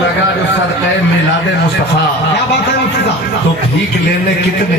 लगा जो सदक़े मिलादे मुस्तफ़ा। क्या बात है मुफ्ती साहब। तो भीख लेने कितने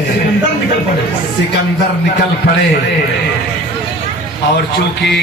सिकंदर निकल पड़े। और चूंकि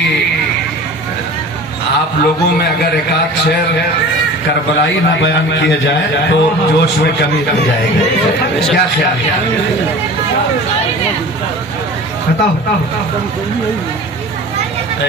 आप लोगों में अगर एक आध शेर करबलाई ना बयान किया जाए तो जोश में कमी लग जाएगी। क्या ख्याल है? बताओ।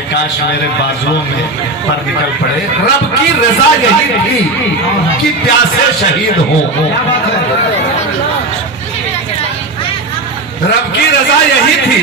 काश मेरे बाजुओं में पर निकल पड़े। रब की रजा यही थी कि प्यासे शहीद हो। रब की रजा यही थी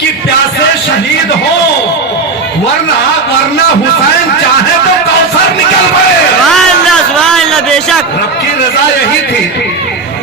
कि प्यासे शहीद हो, वरना हुसैन चाहे तो कौसर निकल पड़े। बेशक रब की रजा यही थी,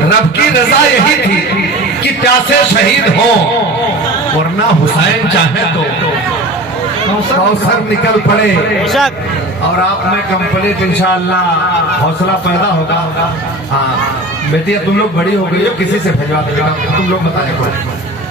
रब की रजा यही थी कि प्यासे शहीद हो, वरना हुसैन चाहे तो कौसर निकल पड़े। बेशक और आप में कंप्लीट इंशाअल्लाह हौसला पैदा होगा। हाँ बेटिया तुम लोग बड़ी हो गई हो, किसी से भिजवा देगा, तुम लोग बताए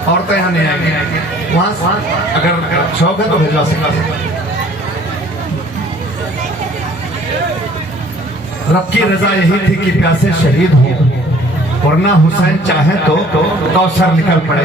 और तो यहाँ नहीं आएंगे। वहाँ अगर शौक है तो भिजवा सकते। रब की रजा यही थी कि प्यासे शहीद हो, वरना हुसैन चाहे तो कौसर निकल पड़े।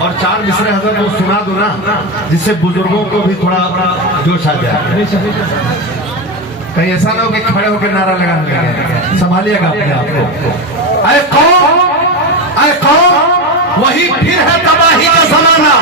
और चार मिसरे हजरत वो सुना दो ना, जिससे बुजुर्गों को भी थोड़ा जोश आ जाए। कहीं ऐसा ना हो कि खड़े होकर नारा लगाने लगे। संभालिएगा अपने आप को। अरे कौन, अरे कौन, वही फिर है तबाही का जमाना।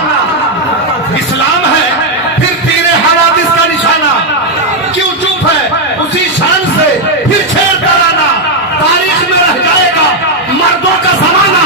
इस्लाम है फिर तीरे हवादिस का निशाना। क्यों चुप है उसी शान से फिर छेड़ कराना। तारीख में रह जाएगा मर्दों का जमाना।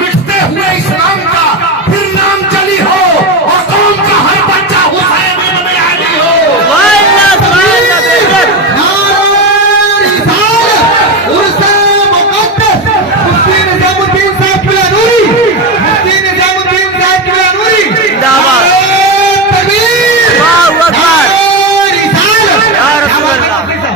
मिटते हुए इस्लाम का फिर नाम चली हो, और कौम का हर बच्चा हुसैन इब्न अली हो।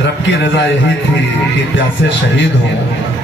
रब की रजा यही थी कि प्यासे शहीद हो,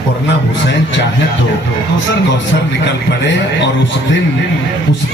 वरना हुसैन चाहे तो कौसर निकल पड़े। और उस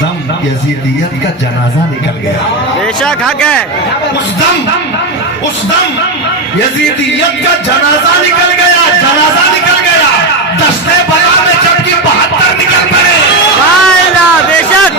दम यजीदियत का जनाजा निकल गया। बेशक हक है। उस दम यजीदियत का जनाजा निकल गया। जनाजा निकल गया। दस्ते बला में जबकि 72 निकल पड़े। बेशक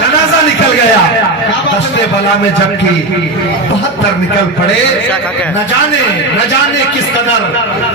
जनाजा निकल गया। दस्ते बला में जबकि 72 निकल पड़े। न जाने किस कदर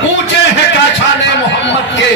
ऊंचे हैं काशाने मोहम्मद के।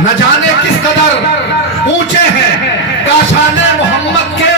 न जाने किस कदर ऊंचे हैं काशाने मोहम्मद के।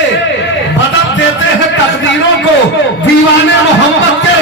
बदब देते हैं तकदीरों को दीवाने मोहम्मद के।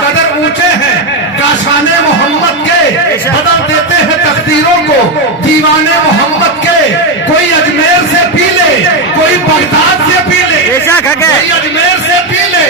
कदर ऊंचे हैं काशाने मोहम्मद के। बदब देते हैं तकदीरों को दीवाने मोहम्मद के। कोई अजमेर से पी ले, कोई बगदाद से पी ले। कोई अजमेर से पी ले,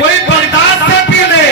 कोई बगदाद से पी ले।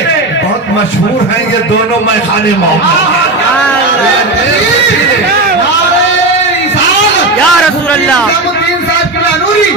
बहुत मशहूर हैं ये दोनों मैखाने मोहम्मद। या रसूल अल्लाह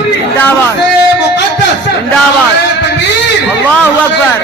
जिंदाबाद जिंदाबाद। अल्लाहु अकबर।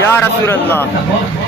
या रसूल अल्लाह।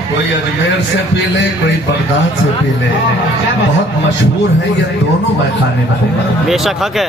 कोई अजमेर से पी ले, कोई बगदाद से पी ले। बहुत मशहूर है ये दोनों मैखाने मोहम्मद। बेशक हक है।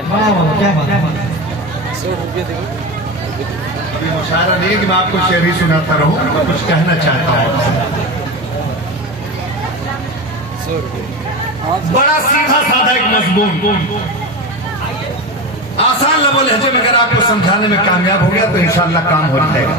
अभी मुशायरा नहीं कि मैं आपको शेर ही सुनाता रहूं, मैं कुछ कहना चाहता हूं आपसे। बड़ा सीधा साधा एक मजमून, आसान लबो लहजे में अगर आपको समझाने में कामयाब हो गया तो इंशाअल्लाह काम हो जाएगा।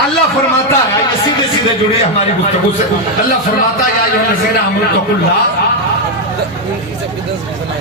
अल्लाह फरमाता है, ये सीधे सीधे जुड़े हमारी गुफ्तगू से। अल्लाह फरमाता है, या अय्युहल्लज़ीना आमनू तक़ुल्लाह,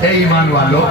ए ईमान वालो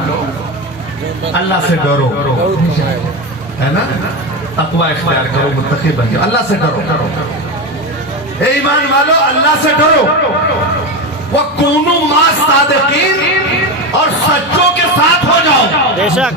अल्लाह से डरो, है ना। तक़वा इख्तियार करो, मुत्तक़ी बन जाओ। अल्लाह से डरो। ए ईमान वालो अल्लाह से डरो। वकूनू माअ सादिक़ीन, और सच्चों के साथ हो जाओ। बेशक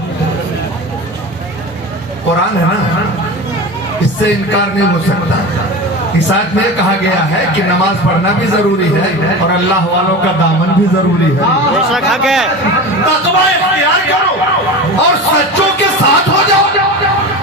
कुरान है ना, इससे इनकार नहीं हो सकता। इस आयत में कहा गया है कि नमाज पढ़ना भी जरूरी है और अल्लाह वालों का दामन भी जरूरी है। बेशक हक है। तक़वा इख्तियार करो और सच्चों के साथ हो जाओ।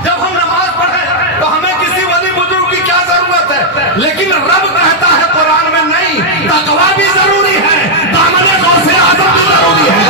जब हम नमाज पढ़े तो हमें किसी वली बुजुर्ग की क्या जरूरत है, लेकिन रब कहता है कुरान में नहीं, तक़वा भी जरूरी है, दामन गौसे आज़म भी जरूरी है।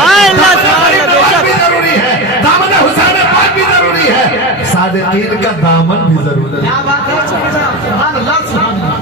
सादिकीन का दामन भी जरूर है। क्या बात है सुभान अल्लाह सुभान अल्लाह।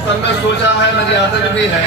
असल में सोचा है, मेरी आदत भी है,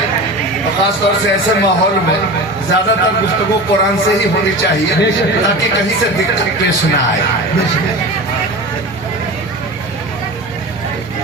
और खासतौर से ऐसे माहौल में ज्यादातर गुफ्तगू कुरान से ही होनी चाहिए ताकि कहीं से दिक्कत पेश न आए।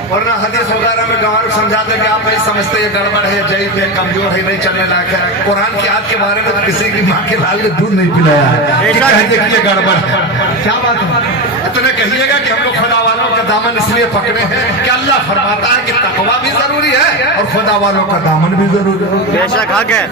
वरना हदीस वगैरह में गाँव समझा दे कि आप नहीं समझते, ये गड़बड़ है, जयीफ है, कमजोर है, नहीं चलने लायक है। कुरान की आयत के बारे में तो किसी की माँ के लाल ने दूध नहीं पिलाया है कि कह दे कि ये गड़बड़ है। क्या बात है। इतने कहिएगा कि हम लोग खुदा वालों का दामन इसलिए पकड़े हैं कि अल्लाह फरमाता है कि तकवा भी जरूरी है और खुदा वालों का दामन भी जरूरी है। बेशक हक है।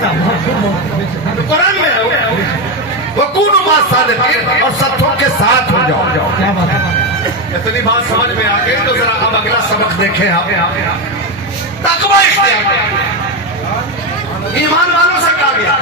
कुरान में है वो कूनो मा सादिकीन, और सत्यों के साथ हो जाओ। क्या बात है। इतनी बात समझ में आ गई तो जरा अब अगला सबक देखें आप। तकवा इख्तियार ईमान वालों से कहा गया।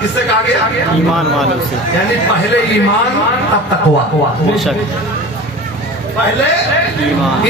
किससे कहा गया? ईमान वालों से। यानी पहले ईमान तब तकवा। बेशक पहले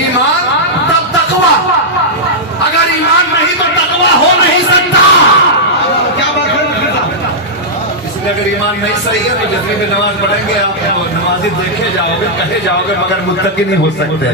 ईमान तब तकवा। अगर ईमान नहीं तो तकवा हो नहीं सकता। क्या बात है। इसलिए अगर ईमान नहीं सही है तो जितनी भी नमाज पढ़ेंगे आप नमाजी देखे जाओगे, कहे जाओगे, मगर मुत्तकी नहीं हो सकते,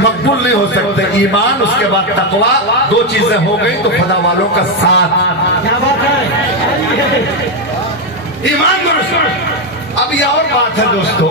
मकबूल नहीं हो सकते। ईमान, उसके बाद तकवा, दो चीजें हो गई तो खुदा वालों का साथ। क्या बात है। ईमान दुरुस्त। अब यह और बात है दोस्तों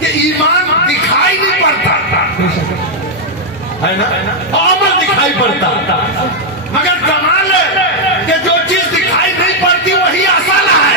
कि ईमान दिखाई नहीं पड़ता है ना, अमल दिखाई पड़ता, मगर कमाल है कि जो चीज दिखाई नहीं पड़ती वही असल है,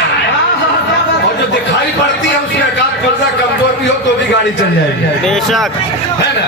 और जो दिखाई पड़ती है उसमें एकाध पर्दा कमजोर भी हो तो भी गाड़ी चल जाएगी। बेशक है ना।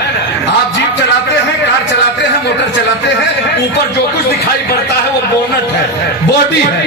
आप जीप चलाते हैं, कार चलाते हैं, मोटर चलाते हैं, ऊपर जो कुछ दिखाई पड़ता है वो बोनट है, बॉडी है,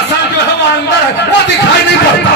असल जो है वो अंदर है, वो दिखाई नहीं पड़ता।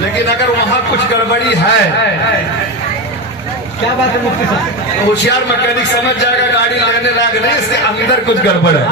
लेकिन अगर वहां कुछ गड़बड़ी है, क्या बात है मुफ्ती साहब। होशियार मैकेनिक समझ जाएगा गाड़ी लेने लायक नहीं, इसके अंदर कुछ गड़बड़ है।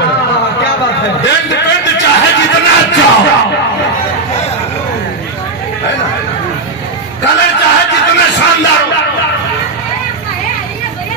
क्या बात है। डेंट पेंट चाहे जितना अच्छा हो, है ना, कलर चाहे जितना शानदार हो,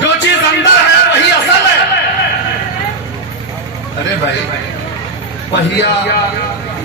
जो चीज अंदर है वही असल है। अरे भाई, पहिया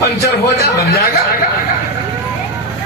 पंचर हो जाए बन जाएगा,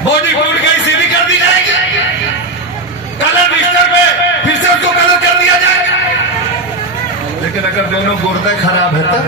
बॉडी टूट गई सीधी कर दी जाएगी, कलर मिक्सर पे फिर से उसको कलर कर दिया जाएगा। लेकिन अगर दोनों गुर्दे खराब है तब,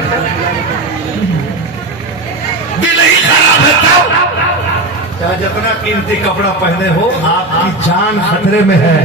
दिल ही खराब है तब, चाहे जितना कीमती कपड़ा पहने हो, आपकी जान खतरे में है,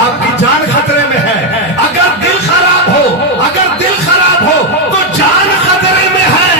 आपकी जान खतरे में है। अगर दिल खराब हो, अगर दिल खराब हो तो जान खतरे में है,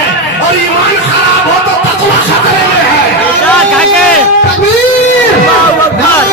और ईमान खराब हो तो तकवा खतरे में है। बेशक हक है। तकबीर। अल्लाहु अकबर।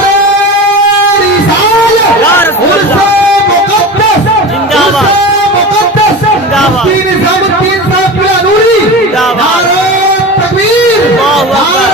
या रसूल अल्लाह। जिंदाबाद जिंदाबाद निजामुद्दीन साहब की अनूरी। जिंदाबाद। तकबीर। अल्लाहु अकबर।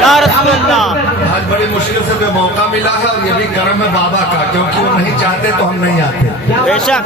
या रसूल अल्लाह। आज बड़ी मुश्किल से जो मौका मिला है, और ये भी करम है बाबा का, क्योंकि वो नहीं चाहते तो हम नहीं आते, बेशक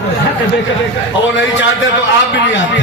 और वो नहीं चाहते तो आप भी नहीं आते।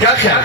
क्या ख्याल?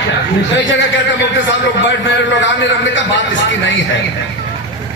कई जगह कहते हैं मुफ्ती साहब लोग बैठ, मेरे लोग आने रखने का बात इसकी नहीं है।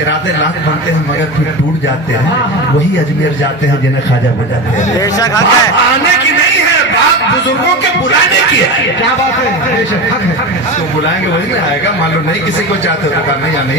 इरादे लाख बनते हैं मगर फिर टूट जाते हैं, वही अजमेर जाते हैं जिन्हें ख्वाजा बजाते हैं। बेशक हक है। आने की नहीं है बात, बुजुर्गों के बुलाने की है। क्या बात है। बेशक हक है। तो बुलाएंगे वही नहीं आएगा। मान लो नहीं किसी को चाहते तो कहा नहीं आना,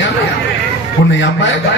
वो नहीं आ पाएगा।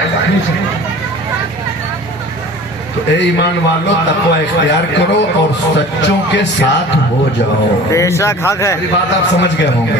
तो ए ईमान वालों, तकवा इख्तियार करो और सच्चों के साथ हो जाओ। बेशक हक है। मेरी बात आप समझ गए होंगे।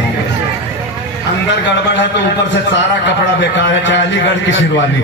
अंदर गड़बड़ है तो ऊपर से सारा कपड़ा बेकार है, चाहे अलीगढ़ की शेरवानी,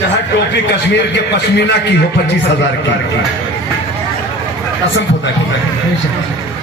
चाहे टोपी कश्मीर के पश्मीना की हो 25,000 की, कसम खुदा की।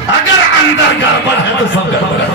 अगर अंदर गड़बड़ है तो सब गड़बड़ है।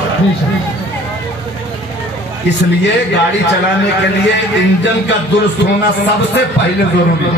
इसलिए गाड़ी चलाने के लिए इंजन का दुरुस्त होना सबसे पहले जरूरी है।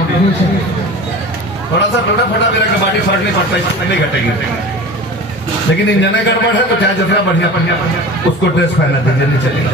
थोड़ा सा टूटा फटा मेरा कबाड़ी फर्क नहीं पड़ता, नहीं घटेगी, लेकिन इंजन गड़बड़ है तो चाहे जितना बढ़िया उसको ड्रेस पहना दीजिए, नहीं चलेगा।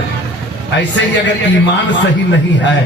ऐसे ही अगर ईमान सही नहीं है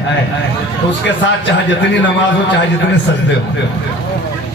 तो उसके साथ चाहे जितनी नमाज हो, चाहे जितने सजदे हो,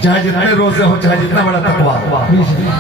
चाहे जितने रोजे हो, चाहे जितना बड़ा तकवा हो।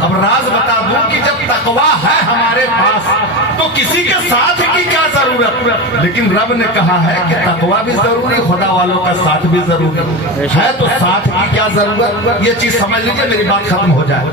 अब राज बता दूं कि जब तकवा है हमारे पास तो किसी के साथ की क्या जरूरत। लेकिन रब ने कहा है कि तकवा भी जरूरी, खुदा वालों का साथ भी जरूरी है, तो साथ की क्या जरूरत, ये चीज समझ लीजिए, मेरी बात खत्म हो जाए,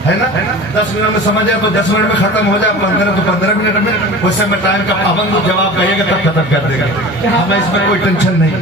है ना। 10 मिनट में समझ जाए तो 10 मिनट में खत्म हो जाए, 15 तो 15 मिनट में। वैसे मैं टाइम का पाबंद हूं, जवाब कहिएगा तब खत्म कर देगा, हमें इसमें कोई टेंशन नहीं।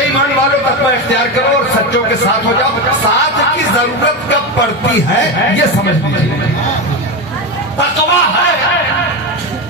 ईमान वालों तकवा इख्तियार करो और सच्चों के साथ हो जाओ। साथ की जरूरत कब पड़ती है ये समझ लीजिए। तकवा है,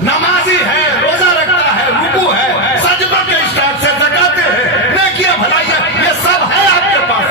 नमाजी है, रोजा रखता है, रुकू है, सजदा के इस्ताद से ज़कात है, नेकियां भलाइयां, ये सब है आपके पास।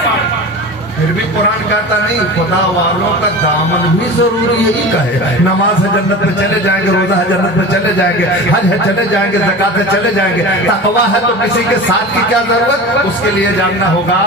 फिर भी कुरान कहता नहीं, खुदा वालों का दामन भी जरूरी, यही कहे। नमाज है जन्नत में चले जाएंगे, रोजा है जन्नत में चले जाएंगे, हज है चले जाएंगे, ज़कात है चले जाएंगे। तकवा है तो किसी के साथ की क्या जरूरत, उसके लिए जानना होगा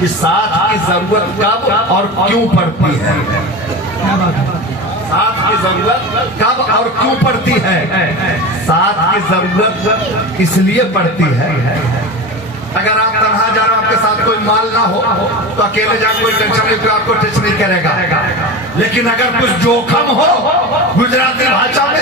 कि साथ की जरूरत कब और क्यों पड़ती है। साथ की जरूरत कब और क्यों पड़ती है। साथ की जरूरत इसलिए पड़ती है, अगर आप तनहा जा रहे हो, आपके साथ कोई माल ना हो तो अकेले जाकर कोई टेंशन नहीं, कोई आपको टेंशन नहीं करेगा। लेकिन अगर कुछ जोखम हो, गुजराती भाषा में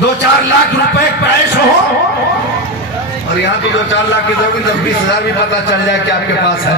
2-4 लाख रुपए कैश हो, और यहाँ तो 2-4 लाख की जरूरत, 20,000 भी पता चल जाए कि आपके पास है,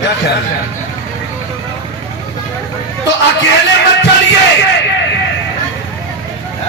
क्या ख्याल है। तो अकेले मत चलिए।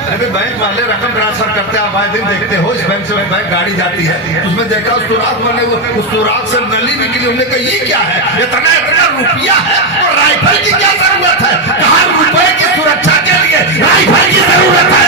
अरे बैंक वाले रकम ट्रांसफर करते हैं, आप आए दिन देखते हो, इस बैंक से बैंक गाड़ी जाती है, उसमें देखा उस सुराख बने, उस सुराख से नली निकली, हमने कहा ये क्या है, इतना रुपया है, तो राइफल की क्या जरूरत है। कहा रुपए की सुरक्षा के लिए राइफल की जरूरत है,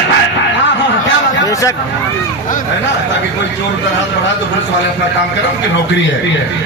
बेशक है ना, ताकि कोई चोर उधर हाथ बढ़ा तो पुलिस वाले अपना काम करें, उनकी नौकरी है।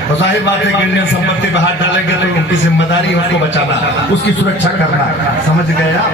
तो जाहिर बात है कि इंडियन संपत्ति पे हाथ डालेंगे तो उनकी जिम्मेदारी है उसको बचाना, उसकी सुरक्षा करना। समझ गए आप,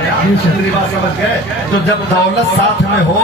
बात समझ गए। तो जब दौलत साथ में हो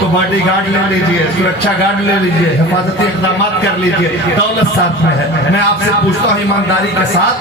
तो बॉडी गार्ड ले लीजिए, सुरक्षा गार्ड ले लीजिए, हिफाजती इकदाम कर लीजिए, दौलत साथ में है। मैं आपसे पूछता हूँ ईमानदारी के साथ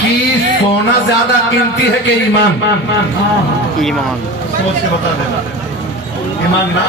कि सोना ज्यादा कीमती है कि ईमान। ईमान सोच के बता देना, ईमान ना।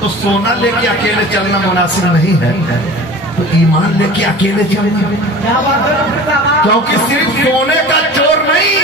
तो सोना लेके अकेले चलना मुनासिब नहीं है, तो ईमान लेके अकेले चलना, क्योंकि सिर्फ सोने का चोर नहीं,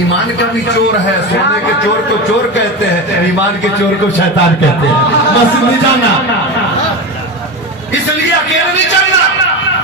ईमान का भी चोर है। सोने के चोर को चोर कहते हैं, ईमान के चोर को शैतान कहते हैं। बस नहीं जाना, इसलिए अकेले नहीं चलना।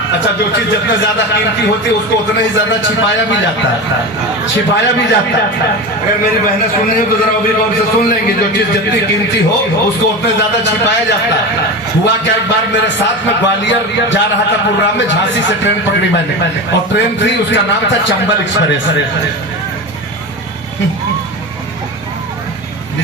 अच्छा, जो चीज जितना ज्यादा कीमती होती है उसको उतना ही ज्यादा छिपाया भी जाता है, छिपाया भी जाता है। अगर मेरी बहनें सुन रही हो तो जरा अभी गौर से सुन लेंगे, जो चीज जितनी कीमती हो उसको उतना ज्यादा छिपाया जाता है। हुआ क्या, एक बार मेरे साथ में ग्वालियर जा रहा था प्रोग्राम में, झांसी से ट्रेन पकड़ी मैंने, और ट्रेन थी, उसका नाम था चंबल एक्सप्रेस।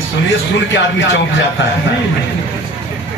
सुनिए, सुन के आदमी चौंक जाता है।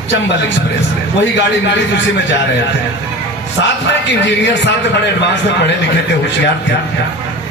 चंबल एक्सप्रेस वही गाड़ी मिली, उसी में जा रहे थे। साथ में एक इंजीनियर साथ में बड़े एडवांस में पढ़े लिखे थे, होशियार थे।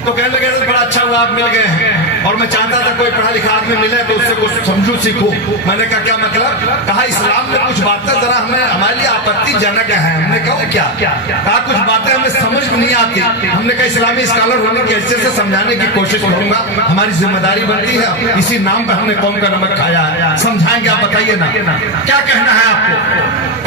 तो कहने लगे बड़ा अच्छा हुआ आप मिल गए हैं, और मैं चाहता था कोई पढ़ा लिखा आदमी मिले तो उससे कुछ समझू सीखूं। मैंने कहा क्या मतलब। कहा इस्लाम में कुछ बातें जरा हमें हमारे लिए आपत्तिजनक है। हमने कहा क्या। कहा कुछ बातें हमें समझ नहीं आती। हमने कहा इस्लामी स्कॉलर होने की हैसियत से समझाने की कोशिश करूंगा, हमारी जिम्मेदारी बनती है, इसी नाम पर हमने कौम का नमक खाया है, समझाएंगे, आप बताइए ना क्या कहना है आपको।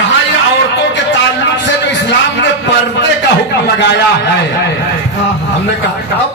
कहा ये औरतों के ताल्लुक से जो इस्लाम ने पर्दे का हुक्म लगाया है। हमने कहा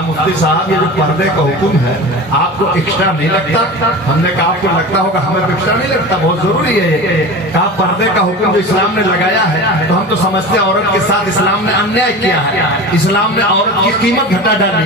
मुफ्ती साहब ये जो पर्दे का हुक्म है आपको एक्स्ट्रा नहीं लगता। हमने कहा आपको लगता होगा, हमें तो एक्स्ट्रा नहीं लगता, बहुत जरूरी है ये। कहा पर्दे का हुक्म जो इस्लाम ने लगाया है तो हम तो समझते हैं औरत के साथ इस्लाम ने अन्याय किया है, इस्लाम ने औरत की कीमत घटा डाली,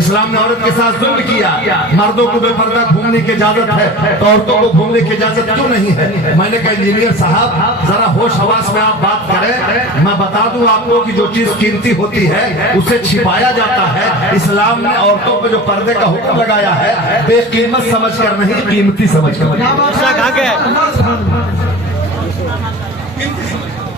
इस्लाम ने औरत के साथ जुल्म किया। मर्दों को बेपर्दा घूमने की इजाजत है तो औरतों को घूमने की इजाजत क्यों नहीं है। मैंने कहा इंजीनियर साहब जरा होश हवास में आप बात करें। मैं बता दूं आपको कि जो चीज कीमती होती है उसे छिपाया जाता है। इस्लाम ने औरतों पर जो पर्दे का हुक्म लगाया है बेकीमत समझकर नहीं, कीमती समझकर।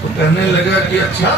तो कहने लगा कि अच्छा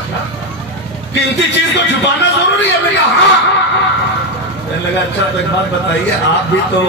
कीमती चीज को छुपाना जरूरी है। मैंने कहा हाँ। कहने लगा अच्छा तो एक बात बताइए, आप भी तो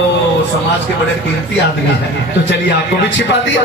समाज के बड़े कीमती आदमी हैं, तो चलिए आपको भी छिपा दिया।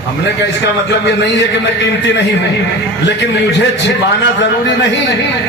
हमने कहा इसका मतलब ये नहीं है कि मैं कीमती नहीं हूँ, लेकिन मुझे छिपाना जरूरी नहीं।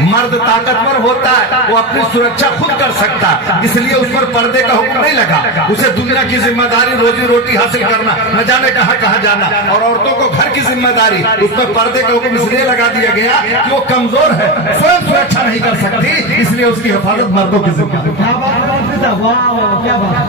मर्द ताकतवर होता है, वो अपनी सुरक्षा खुद कर सकता है, इसलिए उस पर पर्दे का हुक्म नहीं लगा। उसे दुनिया की जिम्मेदारी रोजी रोटी हासिल करना, न जाने कहाँ जाना, और औरतों को घर की जिम्मेदारी, उस पर पर्दे का हुक्म इसलिए लगा दिया गया कि वो कमजोर है, स्वयं सुरक्षा नहीं कर सकती, इसलिए उसकी हिफाजत मर्दों की जिम्मेदारी। क्या बात, वाह क्या बात।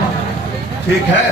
ठीक है,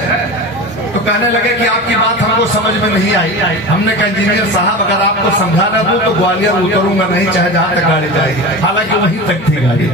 तो कहने लगे कि आपकी बात हमको समझ में नहीं आई। हमने कहा इंजीनियर साहब, अगर आपको समझाना दूं तो ग्वालियर उतरूंगा नहीं, चाहे जहां तक गाड़ी जाएगी। हालांकि वहीं तक थी गाड़ी।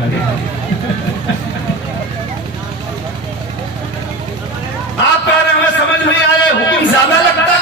आप कह रहे हमें समझ नहीं आए, हुक्म ज्यादा लगता।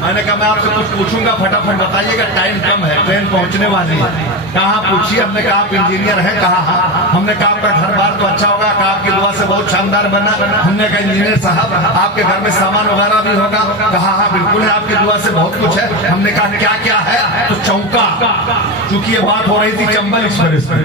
मैंने कहा मैं आपसे कुछ पूछूंगा, फटाफट बताइएगा, टाइम कम है, ट्रेन पहुंचने वाली है। कहाँ पूछिए? हमने कहा आप इंजीनियर हैं? कहा हाँ। हमने कहा आपका घर बार तो अच्छा होगा? कहा आपकी दुआ से बहुत शानदार बना। हमने कहा इंजीनियर साहब आपके घर में सामान वगैरह भी होगा? कहा हाँ बिल्कुल है, आपकी दुआ से बहुत कुछ है। हमने कहा क्या क्या है? तो चौका, चूंकि ये बात हो रही थी चंबल एक्सप्रेस में,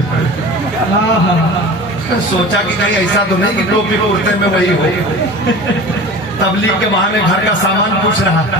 सोचा कि कहीं ऐसा तो नहीं कि टोपी कुर्ते में वही हो। तबलीग के बहाने घर का सामान पूछ रहा था।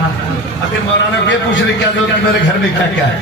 आखिर मौलाना ये पूछ रहे क्या जरूरत, मेरे घर में क्या क्या है?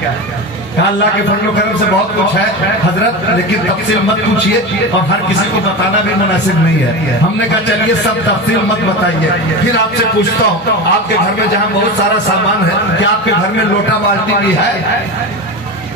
कहा अल्लाह के फजल करम से बहुत कुछ है हजरत, लेकिन तफसील मत पूछिए और हर किसी को बताना भी मुनासिब नहीं है। हमने कहा चलिए सब तफसील मत बताइए, फिर आपसे पूछता हूँ आपके घर में जहाँ बहुत सारा सामान है, क्या आपके घर में लोटा बाल्टी भी है?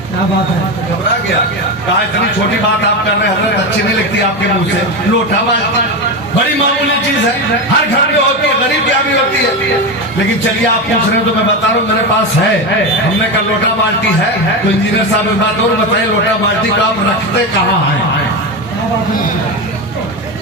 क्या बात है, घबरा गया। कहा इतनी छोटी बात आप कर रहे हैं हजरत, अच्छी नहीं लगती आपके मुंह से। लोटा बाल्टी बड़ी मामूली चीज है, हर घर में होती है, गरीब क्या भी होती है। लेकिन चलिए आप पूछ रहे हो तो मैं बता रहा हूँ मेरे पास है। हमने कहा लोटा बाल्टी है, तो इंजीनियर साहब एक बात और बताइए, लोटा बाल्टी को आप रखते कहाँ है?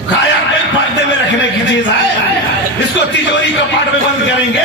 खाया कोई पर्दे में रखने की चीज है, इसको तिजोरी कपाट में बंद करेंगे?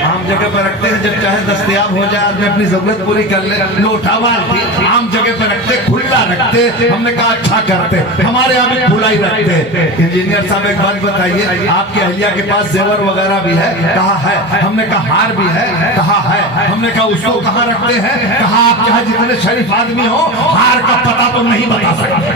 आम जगह पर रखते हैं, जब चाहे दस्तयाब हो जाए आदमी अपनी जरूरत पूरी कर ले। लोटा बाल्टी आम जगह पर रखते, खुला रखते। हमने कहा अच्छा करते, हमारे यहाँ भी खुला ही रखते। इंजीनियर साहब एक बात बताइए, आपकी अहलिया के पास जेवर वगैरह भी है? कहा है। हमने कहा हार भी है? कहा है। हमने कहा उसको कहाँ रखते हैं? कहा आप चाहे जितने शरीफ आदमी हो, हार का पता तो नहीं बता सकते।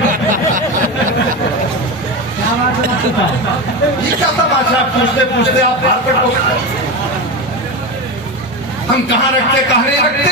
ये क्या तमाशा, पूछते पूछते आप हार पर पहुंचते। हम कहाँ रखते, कहाँ नहीं रखते?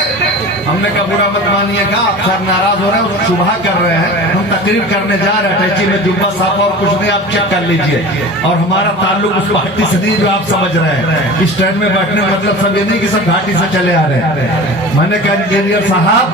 हमने कहा बुरा मत मानिएगा, आप सर नाराज हो रहे हैं, शुभा कर रहे हैं, हम तकरीर करने जा रहे हैं, टैची में जुब्बा साफा और कुछ नहीं, आप चेक कर लीजिए। और हमारा ताल्लुक उस घाटी से नहीं जो आप समझ रहे हैं। इस ट्रेन में बैठने का मतलब सब ये नहीं कि सब घाटी से चले आ रहे हैं। मैंने कहा इंजीनियर साहब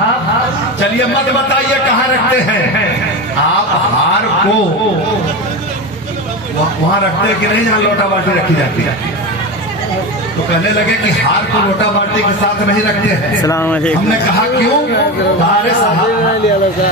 चलिए मत बताइए कहाँ रखते हैं। आप हार को वहां रखते हैं कि नहीं जहाँ लोटा बाल्टी रखी जाती है? तो कहने लगे कि हार को लोटा बाल्टी के साथ नहीं रखते हैं। हमने कहा क्यों? अरे साहब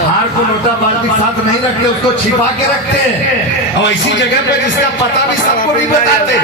हार को लोटा बाल्टी के साथ नहीं रखते, उसको छिपा के रखते हैं, और ऐसी जगह पे जिसका पता भी सबको नहीं बताते,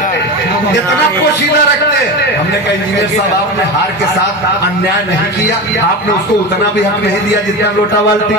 इतना पोशीदा रखते। हमने कहा इंजीनियर साहब आपने हार के साथ अन्याय नहीं किया, आपने उसको उतना भी हक नहीं दिया जितना लोटा बाल्टी।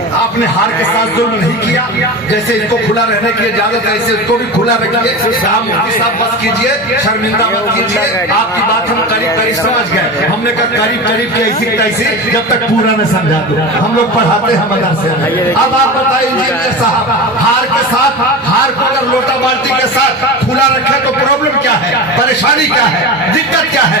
आपने हार के साथ जुल्म नहीं किया, जैसे इसको खुला रहने की इजाजत है ऐसे उसको भी खुला रखिए। साहब बस कीजिए, शर्मिंदा मत कीजिए, आपकी बात हम करीब करीब समझ गए। हमने कहा करीब करीब की ऐसी तैसी, जब तक पूरा न समझा दो। हम लोग पढ़ाते हैं मदरसे। अब आप बताइए इंजीनियर साहब, हार के साथ, हार को अगर लोटा बाल्टी के साथ खुला रखे तो प्रॉब्लम क्या है, परेशानी क्या है, दिक्कत क्या है?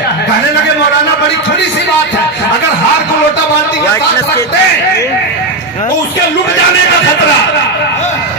कहने लगे मौलाना बड़ी थोड़ी सी बात है, अगर हार को लोटा बाल्टी के साथ रखते तो उसके लुट जाने का खतरा,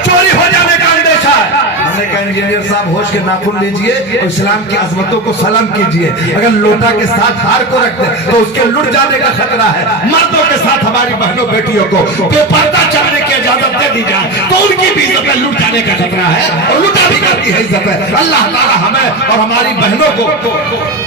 चोरी हो जाने का अंदेशा है। हमने कहा इंजीनियर साहब होश के नाखून लीजिए और इस्लाम की अजमतों को सलाम कीजिए। अगर लोटा के साथ हार को रखते तो उसके लुट जाने का खतरा है। मर्दों के साथ हमारी बहनों बेटियों को बेपर्दा चलने की इजाजत दे दी जाए तो उनकी भी इज्जत लुट जाने का खतरा है, और लुटा भी करती है इज्जत है। अल्लाह ताला हमें और हमारी बहनों को,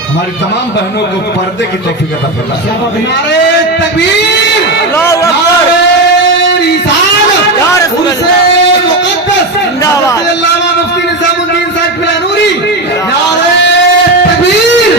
हमारी तमाम बहनों को पर्दे की तौफीक अता फरमाए। नारे तकबीर, मुफ्ती निजामुद्दीन साहब पिलानूरी, नारे तकबीर,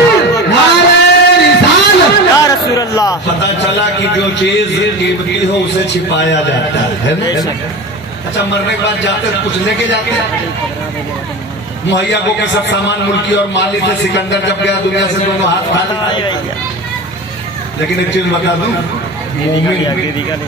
नारे रिसालत, या रसूल अल्लाह। पता चला कि जो चीज कीमती हो उसे छिपाया जाता है ना? अच्छा मरने के बाद जाते कुछ लेके जाते हैं। मुहैया को के सब सामान मुल्की और माली थे, सिकंदर जब गया दुनिया से दोनों हाथ खाली। लेकिन एक चीज बता दूं, मोमिन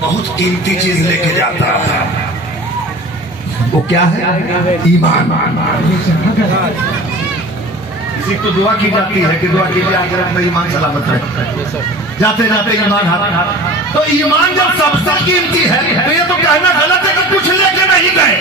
बहुत कीमती चीज लेके जाता है, वो क्या है? ईमान। किसी को दुआ की जाती है कि दुआ कीजिए आखिरत में ईमान सलामत रहे, जाते जाते ईमान हाथ। तो ईमान जब सबसे कीमती है तो ये तो कहना गलत है कि कुछ लेके नहीं गए।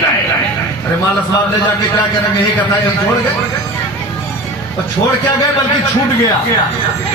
अरे माल असबाब ले जाके क्या करेंगे, यही कहता है हम छोड़ गए, तो छोड़ क्या गए बल्कि छूट गया।